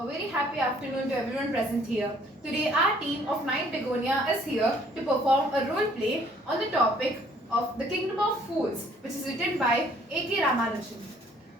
A very happy afternoon to everyone present here. Today our team of 9 Begonia is here to perform a role play on the topic of The Kingdom of Fools, which is written by A.K. Ramanujan.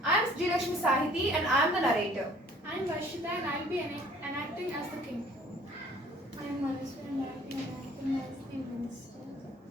I am Srilakshmi Sahiti and I am the narrator. I am Varshita and I will be enacting as the king. I am Manaswar and I will be enacting as the minister.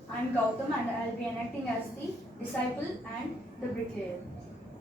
I am Gautam and I will be enacting as the disciple and the bricklayer.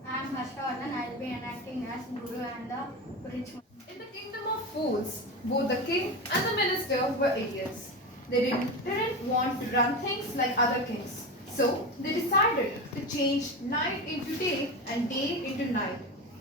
I am Harshvardhan. I will be enacting as Guru and the rich man. In the Kingdom of Fools, both the king and the minister were idiots. They didn't want to run things like other kings. So they decided to change night into day and day into night.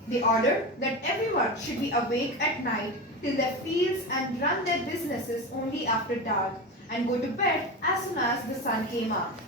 They ordered that everyone should be awake at night till their fields and run their businesses only after dark and go to bed as soon as the sun came up.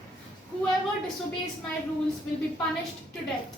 Whoever disobeys my rules will be punished to death.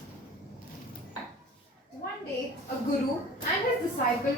One day, a guru and his disciple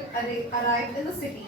arrived in the city.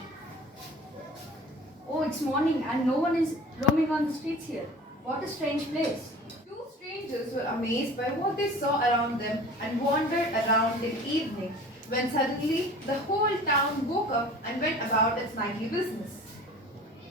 Oh, it's morning and no one is roaming on the streets here. What a strange place. Two strangers were amazed by what they saw around them and wandered around till evening, when suddenly the whole town woke up and went about its nightly business.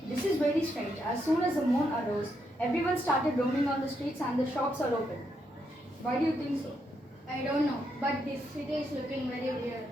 This is very strange. As soon as the moon arose, everyone started roaming on the streets and the shops are open. Why do you think so? I don't know, but this city is looking very weird.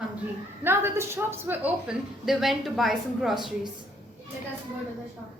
Hungry. Now that the shops were open, they went to buy some groceries. Let us go to the shop.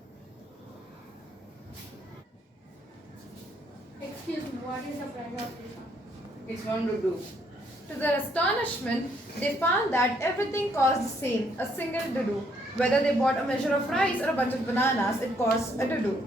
Excuse me, what is the price of this shop? It's 1 rupee. To their astonishment, they found that everything cost the same, a single dudu. Whether they bought a measure of rice or a bunch of bananas, it cost a dudu.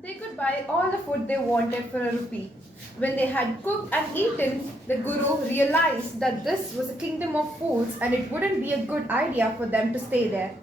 They could buy all the food they wanted for a rupee. When they had cooked and eaten, the guru realized that this was a kingdom of fools and it wouldn't be a good idea for them to stay there.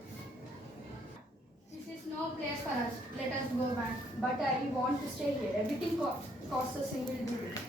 This is no place for us. Let us go back. But I want to stay here. Everything costs a single rupee.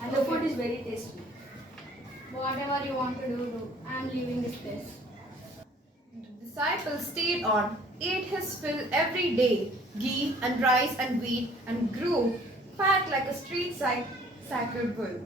And the food is very tasty. Whatever you want to do. I am leaving this place. The disciple stayed on, ate his fill every day, ghee and rice and wheat, and grew fat like a street-side sacred bull.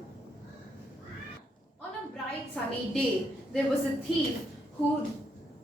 On a bright sunny day, there was a thief who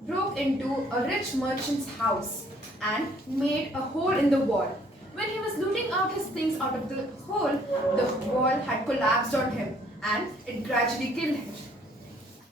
broke into a rich merchant's house and made a hole in the wall. When he was looting out his things out of the hole, the wall had collapsed on him and it gradually killed him.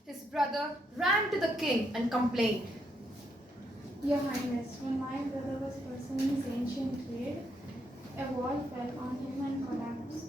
His brother ran to the king and complained. Your Highness, when my brother was pursuing his ancient trade, a wall fell on him and collapsed.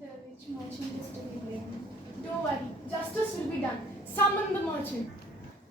The rich merchant is to be blamed. Don't worry, justice will be done. Summon the merchant.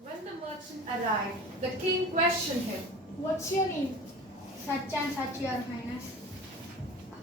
When the merchant arrived, the king questioned him. What's your name? Such and such, Your Highness.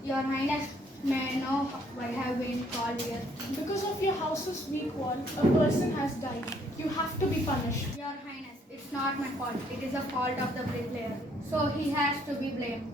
Your Highness, may I know why I have been called here? Because of your house's weak wall, a person has died. You have to be punished. Your Highness, it's not my fault. It is the fault of the bricklayer. So he has to be blamed.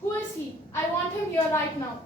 Who is he? I want him here right now.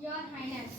Your Highness,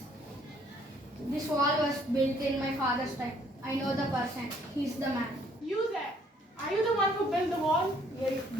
this wall was built in my father's time. I know the person. He's the man. You there. Are you the one who built the wall?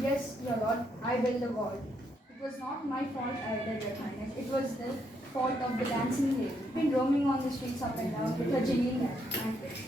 Yes, your lord, I built the wall. It was not my fault either, your highness. It was the fault of the dancing lady. Been roaming on the streets up and down with her jingling anklets.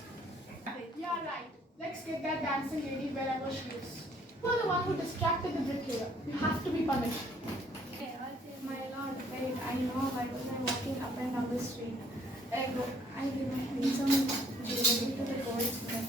Yeah, right. Let's get that dancing lady wherever she is. You are the one who distracted the bricklayer. You have to be punished. My lord, wait, I know why was I walking up and down the street. I gave my handsome jewelry to the goldsmith.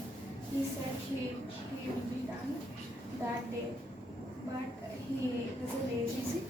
He said he would be done that day, but he was a lazy.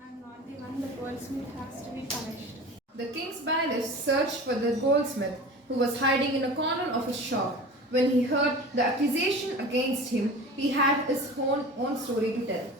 I'm not the one. The goldsmith has to be punished. The king's bailiff searched for the goldsmith, who was hiding in a corner of his shop. When he heard the accusation against him, he had his own story to tell.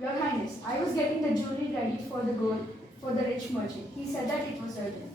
Your highness, I was getting the jewelry ready for the rich merchant. He said that it was urgent.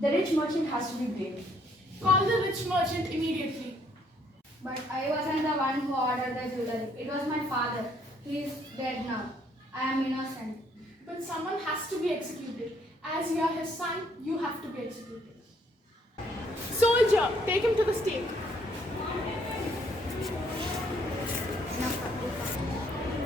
The rich merchant has to be blamed. Call the rich merchant immediately. But I wasn't the one who ordered the jewelry. It was my father. He is dead now. I am innocent. But someone has to be executed. As you are his son, you have to be executed. Soldier, take him to the stake.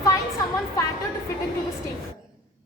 Find someone fatter to fit into the stake.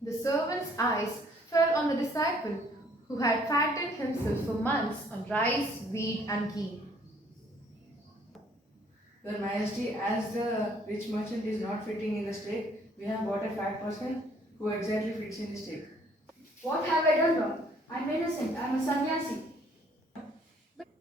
The servant's eyes fell on the disciple, who had fattened himself for months on rice, wheat, and ghee. Your Majesty, as the rich merchant is not fitting in the stake, we have bought a fat person who exactly fits in the stake. What have I done wrong? I'm innocent. I'm a sannyasi.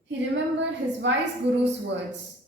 He remembered his wise guru's words.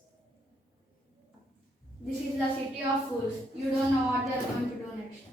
This is the city of fools. You don't know what they are going to do next.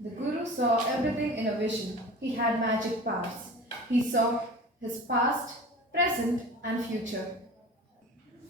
The Guru saw everything in a vision. He had magic powers. He saw his past, present, and future.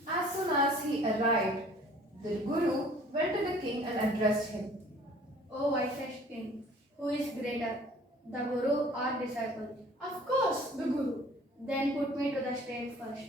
As soon as he arrived, the Guru went to the king and addressed him. Oh, wisest king, who is greater, the guru or disciple? Of course, the Guru. Then put me to the stake first.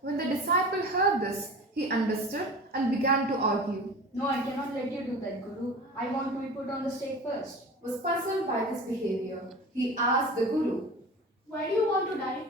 When the disciple heard this, he understood and began to argue. No, I cannot let you do that, Guru. I want to be put on the stake first. Was puzzled by this behavior. He asked the Guru, Why do you want to die?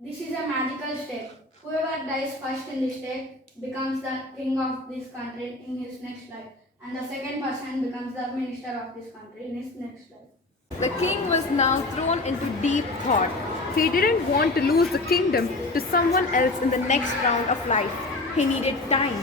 This is a magical stake. Whoever dies first in the stake becomes the king of this country in his next life, and the second person becomes the minister of this country in his next life. The king was now thrown into deep thought. He didn't want to lose the kingdom to someone else in the next round of life. He needed time.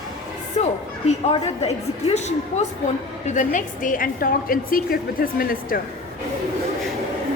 So, he ordered the execution postponed to the next day and talked in secret with his minister.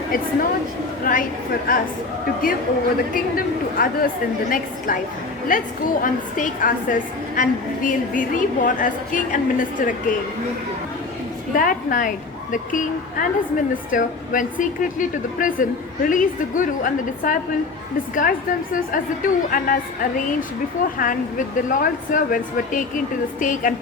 It's not right for us to give over the kingdom to others in the next life. Let's go on the stake ourselves and we'll be reborn as king and minister again. That night, the king and his minister went secretly to the prison, released the Guru and the disciple, disguised themselves as the two, and as arranged beforehand with the loyal servants were taken to the stake and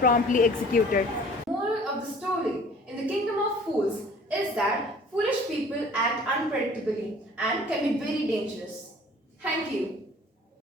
promptly executed. Moral of the story in the kingdom of fools is that foolish people act unpredictably and can be very dangerous. Thank you.